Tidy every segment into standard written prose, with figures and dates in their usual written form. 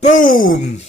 Boom!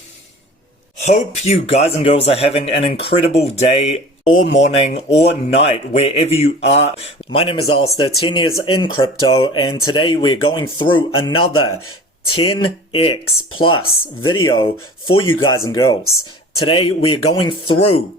Hope you guys and girls are having an incredible day or morning or night wherever you are. My name is Alistar, 10 years in crypto, and today we're going through another 10x plus video for you guys and girls. Today we're going through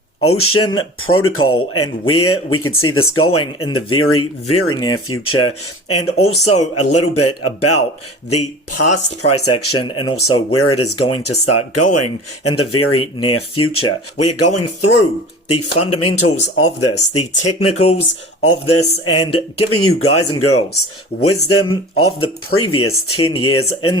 Ocean Protocol and where we can see this going in the very, very near future, and also a little bit about the past price action and also where it is going to start going in the very near future. We're going through the fundamentals of this, the technicals of this, and giving you guys and girls wisdom of the previous 10 years in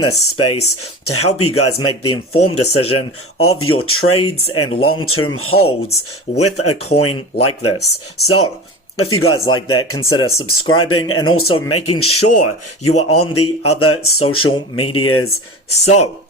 this space to help you guys make the informed decision of your trades and long-term holds with a coin like this. So, if you guys like that, consider subscribing and also making sure you are on the other social medias. So,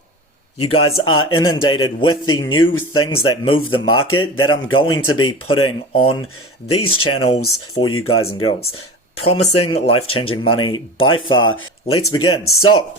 you guys are inundated with the new things that move the market that I'm going to be putting on these channels for you guys and girls. Promising life-changing money by far. Let's begin. So,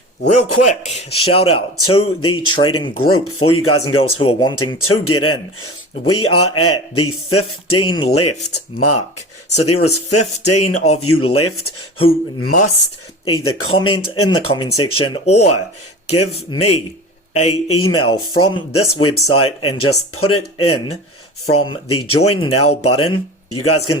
real quick, shout out to the trading group for you guys and girls who are wanting to get in. We are at the 15 left mark. So there is 15 of you left who must either comment in the comment section or give me an email from this website and just put it in from the join now button. You guys can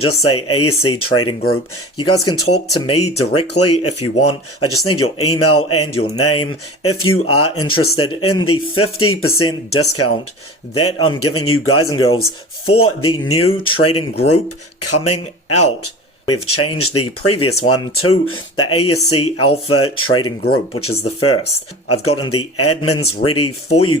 just say ASC Trading Group. You guys can talk to me directly if you want. I just need your email and your name if you are interested in the 50% discount that I'm giving you guys and girls for the new trading group coming out. We've changed the previous one to the ASC Alpha Trading Group, which is the first. I've gotten the admins ready for you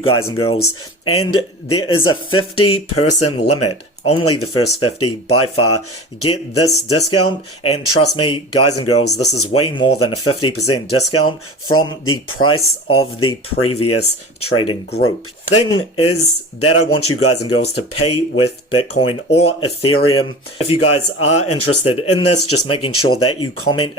guys and girls, and there is a 50-person limit. Only the first 50 by far get this discount, and trust me guys and girls, this is way more than a 50% discount from the price of the previous trading group. Thing is that I want you guys and girls to pay with Bitcoin or Ethereum. If you guys are interested in this, just making sure that you comment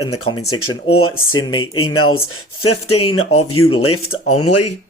in the comment section or send me emails. 15 of you left only,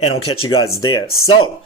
and I'll catch you guys there. So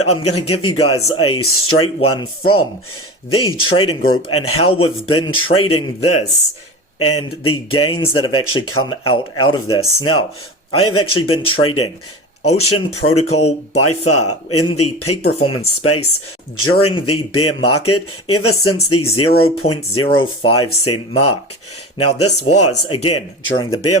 I'm going to give you guys a straight one from the trading group and how we've been trading this and the gains that have actually come out of this. Now, I have actually been trading Ocean Protocol by far in the peak performance space during the bear market ever since the 0.05 cent mark. Now, this was, again, during the bear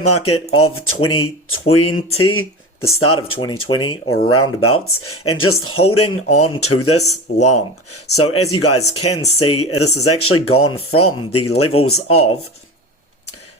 market of 2020, the start of 2020 or roundabouts, and just holding on to this long. So as you guys can see, this has actually gone from the levels of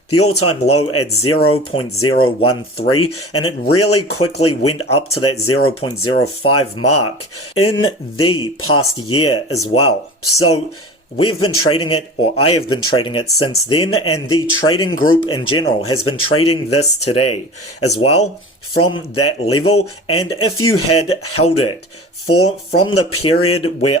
the all-time low at 0.013, and it really quickly went up to that 0.05 mark in the past year as well. So we've been trading it, or I have been trading it since then, and the trading group in general has been trading this today as well from that level. And if you had held it from the period where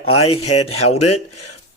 I had held it,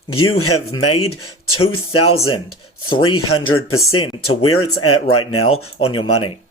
you have made 2,300% to where it's at right now on your money.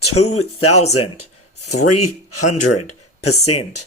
2,300%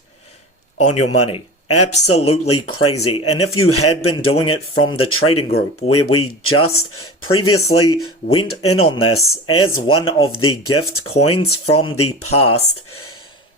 on your money. Absolutely crazy. And if you had been doing it from the trading group where we just previously went in on this as one of the gift coins from the past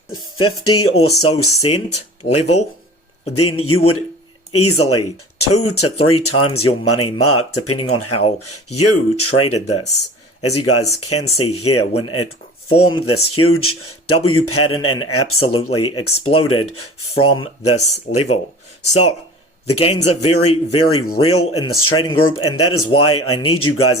50 or so cent level, then you would easily 2 to 3 times your money mark depending on how you traded this. As you guys can see here, when it formed this huge W pattern and absolutely exploded from this level. So the gains are very, very real in this trading group, and that is why I need you guys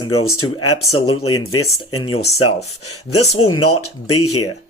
and girls to absolutely invest in yourself. This will not be here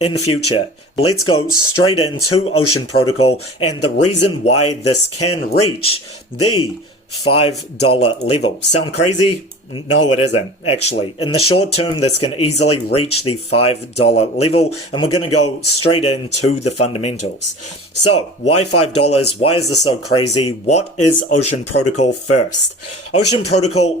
in future. Let's go straight into Ocean Protocol and the reason why this can reach the $5 level. Sound crazy? No, it isn't, actually. In the short term, this can easily reach the $5 level, and we're going to go straight into the fundamentals. So, why $5? Why is this so crazy? What is Ocean Protocol first? Ocean Protocol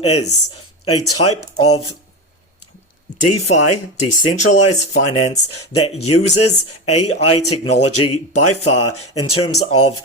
is a type of DeFi, decentralized finance, that uses AI technology by far in terms of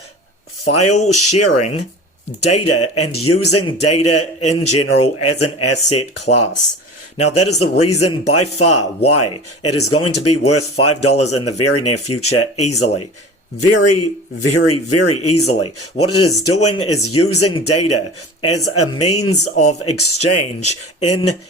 file sharing, data, and using data in general as an asset class. Now, that is the reason by far why it is going to be worth $5 in the very near future easily. Very, very, very easily. What it is doing is using data as a means of exchange in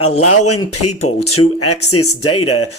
allowing people to access data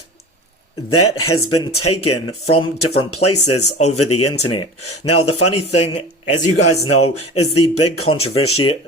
that has been taken from different places over the internet. Now, the funny thing, as you guys know, is the big controversy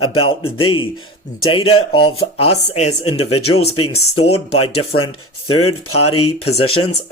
about the data of us as individuals being stored by different third-party positions,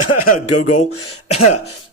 Google,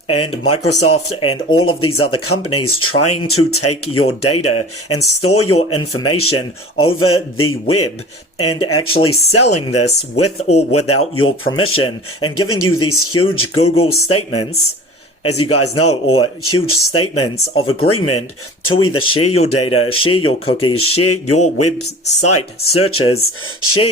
and Microsoft and all of these other companies trying to take your data and store your information over the web and actually selling this with or without your permission and giving you these huge Google statements, as you guys know, or huge statements of agreement to either share your data, share your cookies, share your website searches, share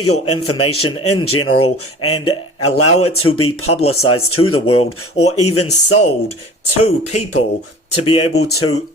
your information in general, and allow it to be publicized to the world, or even sold to people to be able to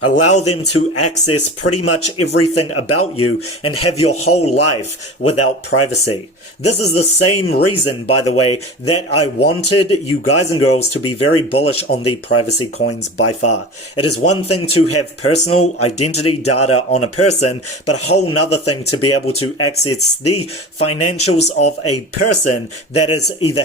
allow them to access pretty much everything about you and have your whole life without privacy. This is the same reason, by the way, that I wanted you guys and girls to be very bullish on the privacy coins by far. It is one thing to have personal identity data on a person, but a whole nother thing to be able to access the financials of a person that is either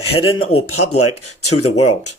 hidden or public to the world.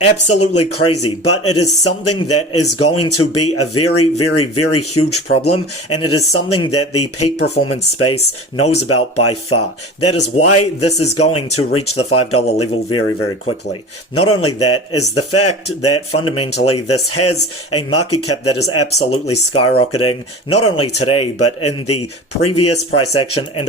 Absolutely crazy, but it is something that is going to be a very, very, very huge problem, and it is something that the peak performance space knows about by far. That is why this is going to reach the $5 level very, very quickly. Not only that, is the fact that fundamentally this has a market cap that is absolutely skyrocketing, not only today, but in the previous price action and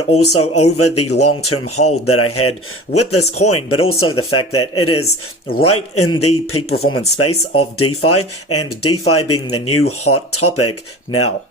also over the long-term hold that I had with this coin, but also the fact that it is right in the peak performance space of DeFi, and DeFi being the new hot topic now.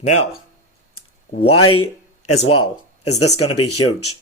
Now, why as well is this going to be huge?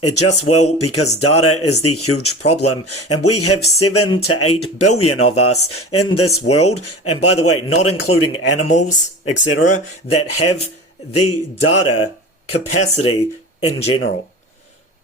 It just will, because data is the huge problem, and we have 7 to 8 billion of us in this world, and by the way, not including animals, etc., that have the data capacity in general.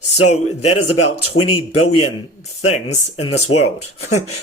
So that is about 20 billion things in this world,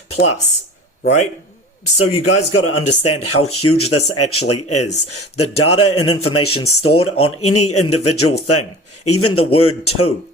plus, right? So you guys got to understand how huge this actually is. The data and information stored on any individual thing, even the word to,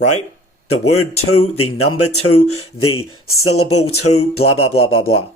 right? The word to, the number to, the syllable to, blah, blah, blah, blah, blah.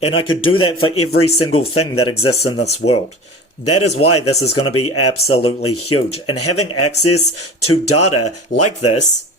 And I could do that for every single thing that exists in this world. That is why this is going to be absolutely huge. And having access to data like this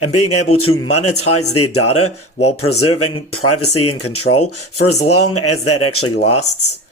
and being able to monetize their data while preserving privacy and control for as long as that actually lasts,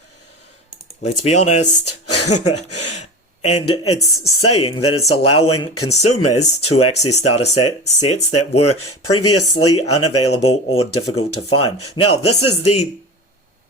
let's be honest. And it's saying that it's allowing consumers to access data sets that were previously unavailable or difficult to find. Now, this is the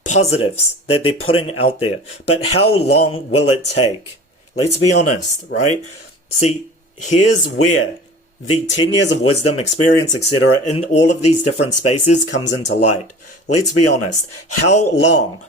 positives that they're putting out there, but how long will it take? Let's be honest, right? See, here's where the 10 years of wisdom, experience, etc. in all of these different spaces comes into light. Let's be honest. How long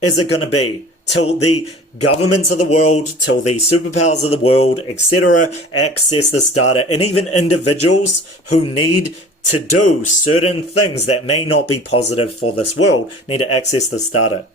is it going to be till the governments of the world, till the superpowers of the world, etc. access this data, and even individuals who need to do certain things that may not be positive for this world need to access this data?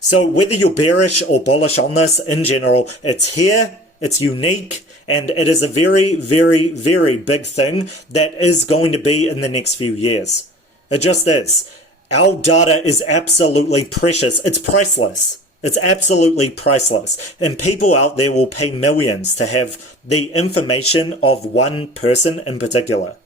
So whether you're bearish or bullish on this in general, it's here, it's unique, and it is a very, very, very big thing that is going to be in the next few years. It just is. Our data is absolutely precious. It's priceless. It's absolutely priceless. And people out there will pay millions to have the information of one person in particular.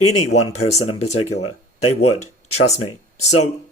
Any one person in particular. They would. Trust me. So,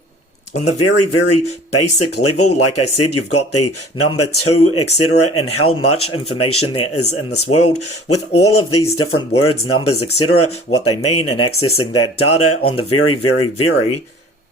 on the very, very basic level, like I said, you've got the number 2, etc., and how much information there is in this world, with all of these different words, numbers, etc., what they mean, and accessing that data on the very, very, very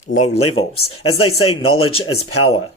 low levels. As they say, knowledge is power.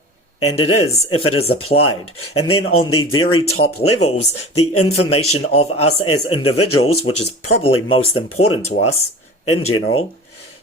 and it is if it is applied. And then on the very top levels, the information of us as individuals, which is probably most important to us in general.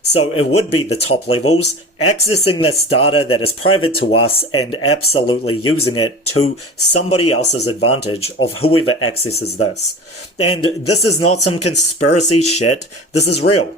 So it would be the top levels, accessing this data that is private to us and absolutely using it to somebody else's advantage of whoever accesses this. And this is not some conspiracy shit. This is real.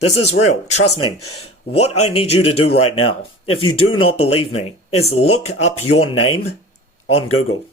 This is real. Trust me. What I need you to do right now, if you do not believe me, is look up your name on Google.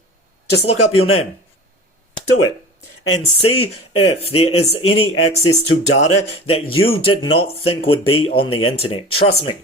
Just look up your name. Do it. And see if there is any access to data that you did not think would be on the internet. Trust me.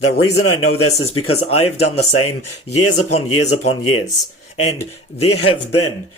The reason I know this is because I have done the same years upon years upon years. And there have been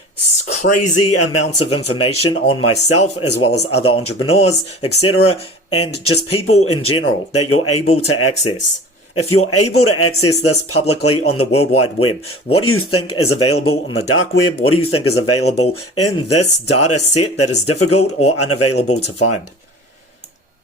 crazy amounts of information on myself as well as other entrepreneurs, etc. and just people in general that you're able to access. If you're able to access this publicly on the World Wide Web, what do you think is available on the dark web? What do you think is available in this data set that is difficult or unavailable to find?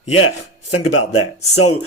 Yeah, think about that. So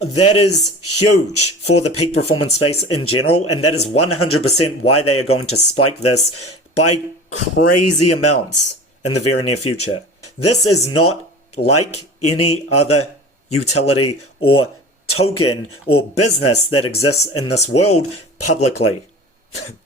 that is huge for the peak performance space in general, and that is 100% why they are going to spike this by crazy amounts in the very near future. This is not like any other utility or token or business that exists in this world publicly.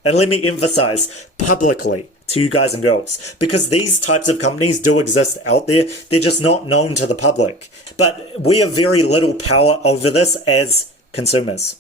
And let me emphasize publicly to you guys and girls, because these types of companies do exist out there. They're just not known to the public. But we have very little power over this as consumers.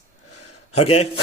Okay?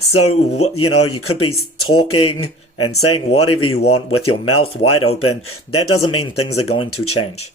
So, you know, you could be talking and saying whatever you want with your mouth wide open. That doesn't mean things are going to change.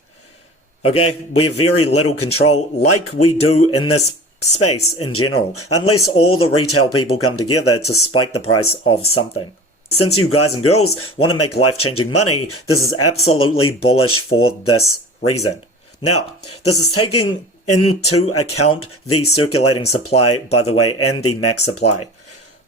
Okay, we have very little control like we do in this space in general, unless all the retail people come together to spike the price of something. Since you guys and girls want to make life-changing money, this is absolutely bullish for this reason. Now, this is taking into account the circulating supply, by the way, and the max supply.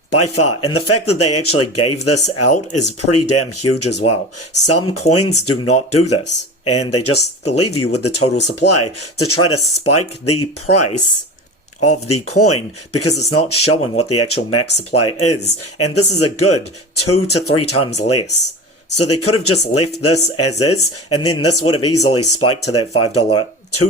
By far. And the fact that they actually gave this out is pretty damn huge as well. Some coins do not do this, and they just leave you with the total supply to try to spike the price of the coin because it's not showing what the actual max supply is. And this is a good 2 to 3 times less. So they could have just left this as is, and then this would have easily spiked to that $5 to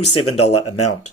$7 amount.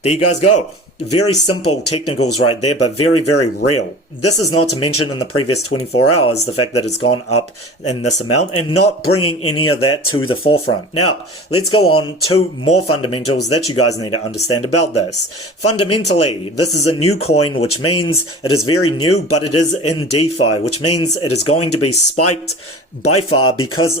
There you guys go. Very simple technicals right there, but very, very real. This is not to mention in the previous 24 hours, the fact that it's gone up in this amount and not bringing any of that to the forefront. Now, let's go on to more fundamentals that you guys need to understand about this. Fundamentally, this is a new coin, which means it is very new, but it is in DeFi, which means it is going to be spiked by far because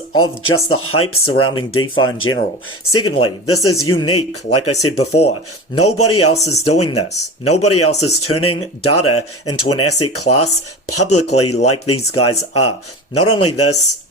of just the hype surrounding DeFi in general. Secondly, this is unique, like I said before. Nobody else is doing this. Nobody else is turning data into an asset class publicly like these guys are. Not only this,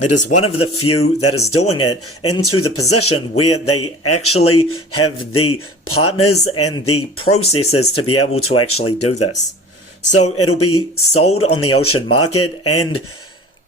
it is one of the few that is doing it into the position where they actually have the partners and the processes to be able to actually do this. So it'll be sold on the ocean market, and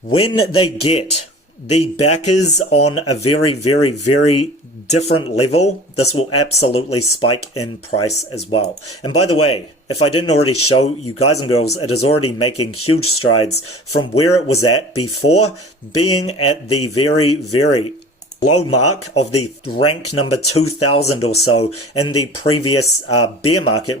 when they get the backers on a very, very, very different level, this will absolutely spike in price as well. And by the way, if I didn't already show you guys and girls, it is already making huge strides from where it was at before, being at the very, very low mark of the rank number 2000 or so in the previous bear market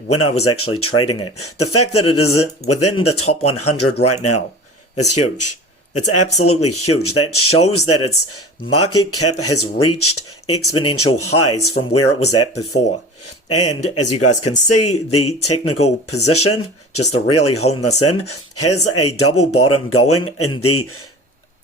when I was actually trading it. The fact that it is within the top 100 right now is huge. It's absolutely huge. That shows that its market cap has reached exponential highs from where it was at before. And as you guys can see, the technical position, just to really hone this in, has a double bottom going in the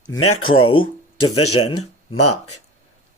macro division mark.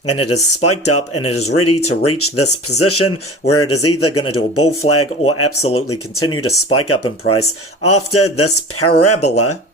And it is spiked up and it is ready to reach this position where it is either going to do a bull flag or absolutely continue to spike up in price after this parabola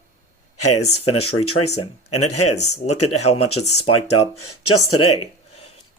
has finished retracing. And it has. Look at how much it's spiked up just today,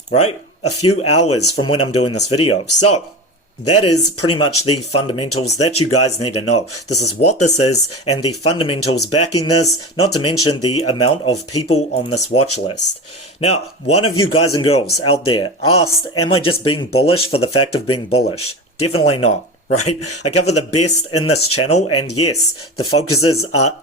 right? A few hours from when I'm doing this video. So that is pretty much the fundamentals that you guys need to know. This is what this is and the fundamentals backing this, not to mention the amount of people on this watch list. Now, one of you guys and girls out there asked, am I just being bullish for the fact of being bullish? Definitely not. right? I cover the best in this channel, and yes, the focuses are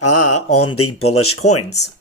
on the bullish coins.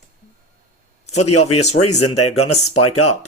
For the obvious reason, they're going to spike up.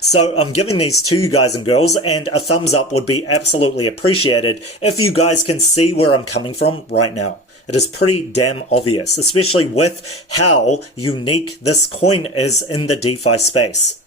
So I'm giving these to you guys and girls, and a thumbs up would be absolutely appreciated if you guys can see where I'm coming from right now. It is pretty damn obvious, especially with how unique this coin is in the DeFi space.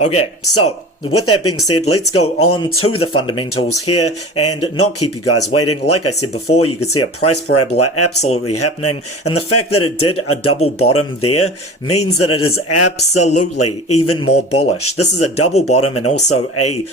Okay, so with that being said, let's go on to the fundamentals here and not keep you guys waiting. Like I said before, you can see a price parabola absolutely happening, and the fact that it did a double bottom there means that it is absolutely even more bullish. This is a double bottom and also a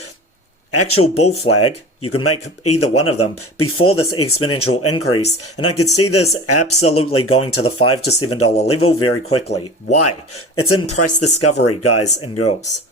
actual bull flag. You can make either one of them before this exponential increase, and I could see this absolutely going to the $5 to $7 level very quickly. Why? It's in price discovery, guys and girls.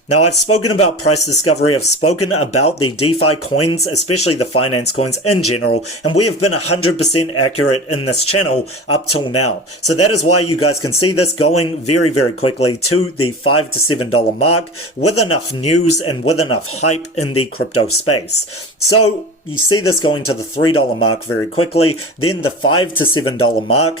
Now, I've spoken about price discovery, I've spoken about the DeFi coins, especially the finance coins in general, and we have been 100% accurate in this channel up till now. So that is why you guys can see this going very, very quickly to the $5 to $7 mark with enough news and with enough hype in the crypto space. So you see this going to the $3 mark very quickly, then the $5 to $7 mark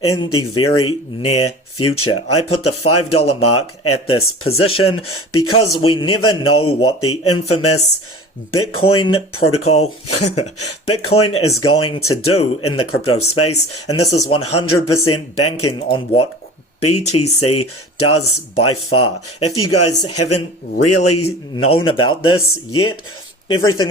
in the very near future. I put the $5 mark at this position because we never know what the infamous Bitcoin protocol, Bitcoin is going to do in the crypto space, and this is 100% banking on what BTC does by far. If you guys haven't really known about this yet, everything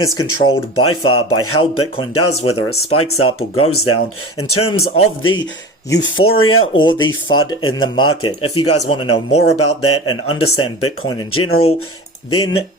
is controlled by far by how Bitcoin does, whether it spikes up or goes down, in terms of the euphoria or the FUD in the market. If you guys want to know more about that and understand Bitcoin in general, then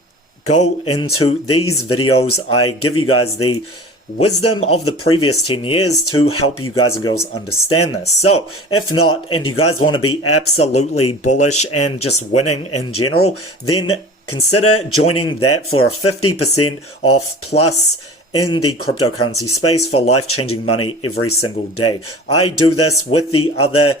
go into these videos. I give you guys the wisdom of the previous 10 years to help you guys and girls understand this. So if not, and you guys want to be absolutely bullish and just winning in general, then consider joining that for a 50% off plus in the cryptocurrency space for life-changing money every single day. I do this with the other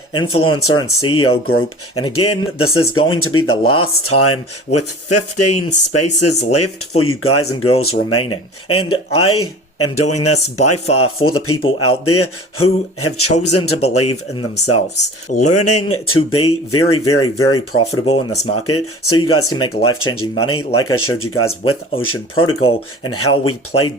influencer and CEO group, and again, this is going to be the last time with 15 spaces left for you guys and girls remaining. And I am doing this by far for the people out there who have chosen to believe in themselves, learning to be very, very, very profitable in this market so you guys can make life-changing money, like I showed you guys with Ocean Protocol and how we played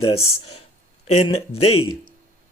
this in the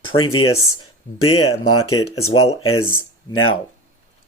previous bear market as well as now.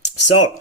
So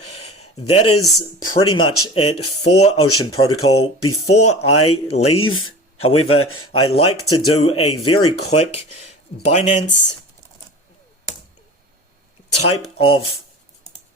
that is pretty much it for Ocean Protocol. Before I leave, however, I like to do a very quick Binance type of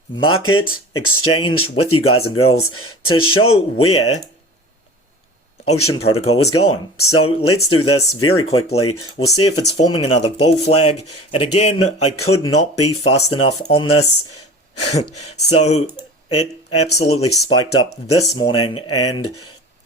market exchange with you guys and girls to show where Ocean Protocol is going. So let's do this very quickly. We'll see if it's forming another bull flag. And again, I could not be fast enough on this. So it absolutely spiked up this morning, and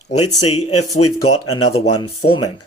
let's see if we've got another one forming.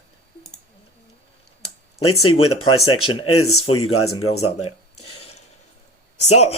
Let's see where the price action is for you guys and girls out there. So,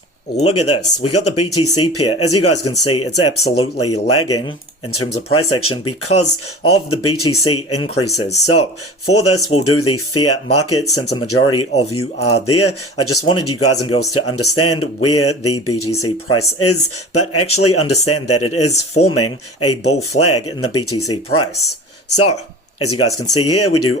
look at this. We got the BTC pair. As you guys can see, it's absolutely lagging in terms of price action because of the BTC increases. So, for this, we'll do the fiat market since a majority of you are there. I just wanted you guys and girls to understand where the BTC price is, but actually understand that it is forming a bull flag in the BTC price. So, as you guys can see here, we do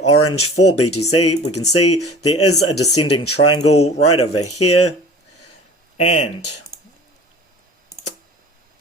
orange for BTC. We can see there is a descending triangle right over here, and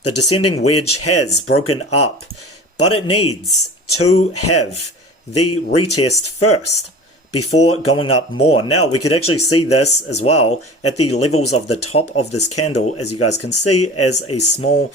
the descending wedge has broken up, but it needs to have the retest first before going up more. Now, we could actually see this as well at the levels of the top of this candle, as you guys can see, as a small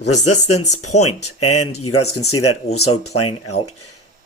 resistance point, and you guys can see that also playing out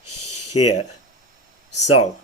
here. So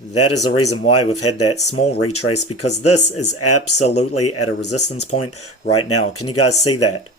that is the reason why we've had that small retrace, because this is absolutely at a resistance point right now. Can you guys see that?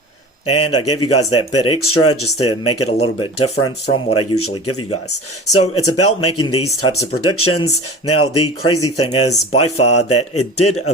And I gave you guys that bit extra just to make it a little bit different from what I usually give you guys. So it's about making these types of predictions. Now, the crazy thing is by far that it did a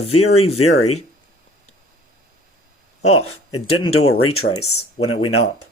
it didn't do a retrace when it went up.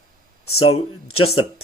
So just a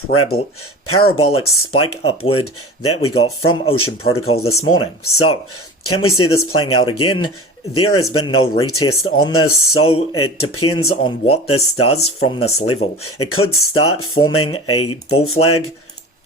parabolic spike upward that we got from Ocean Protocol this morning. So can we see this playing out again? There has been no retest on this, so it depends on what this does from this level. It could start forming a bull flag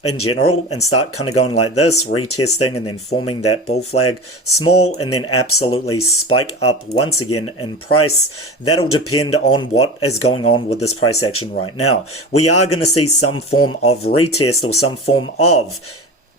in general and start kind of going like this, retesting and then forming that bull flag small, and then absolutely spike up once again in price. That'll depend on what is going on with this price action right now. We are going to see some form of retest or some form of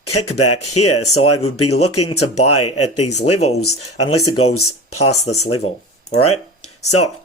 kickback here, so I would be looking to buy at these levels unless it goes past this level. All right, so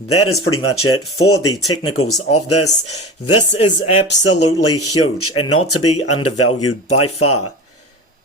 that is pretty much it for the technicals of this. This is absolutely huge and not to be undervalued by far.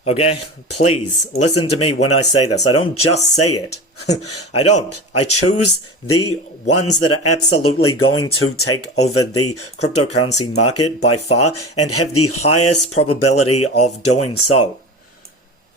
Okay, please listen to me when I say this. I don't just say it. I don't. I choose the ones that are absolutely going to take over the cryptocurrency market by far and have the highest probability of doing so.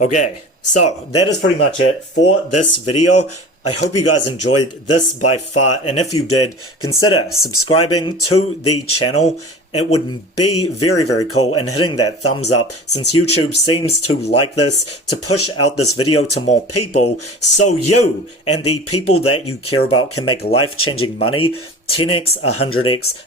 Okay, so that is pretty much it for this video. I hope you guys enjoyed this by far, and if you did, consider subscribing to the channel. It would be very, very cool, and hitting that thumbs up, since YouTube seems to like this, to push out this video to more people, so you and the people that you care about can make life-changing money 10x, 100x,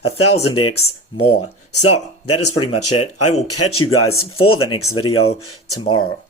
1000x more. So that is pretty much it. I will catch you guys for the next video tomorrow.